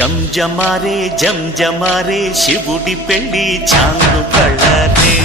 జంజమారే జంజమారే శివుడి పెళ్లి చాంగు బళ్ళారే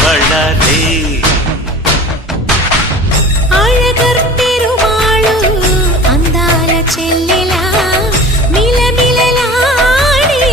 బళ్ళారే అళగర్ పెరుమాళు అందాల చెల్లెలా మిలమిలలాడే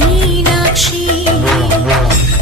మీనాక్షి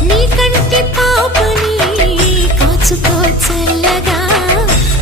నీ కంటి పాపని కాచుకో చల్లగా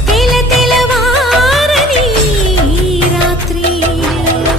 తెల తెలవారని రాత్రి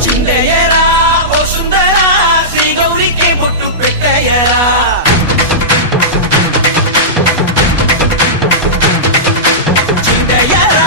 చిందయ్యరా ఓ సుందరా శ్రీ గౌరికి బొట్టు పెట్టయ్యరా చిందయ్యరా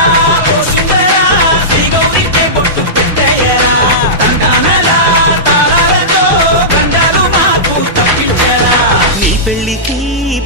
ఓ సుందరా శ్రీ గౌరికి బొట్టు పెట్టయ్యరా తండానలా తాళాలతో గండాలు మాకు తప్పించరా నీ పెళ్లికి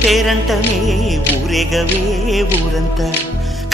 పేరంటమే ఊరేగవే ఊరంతా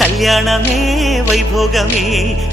కళ్యాణమే వైభోగమే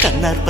కన్నార్ప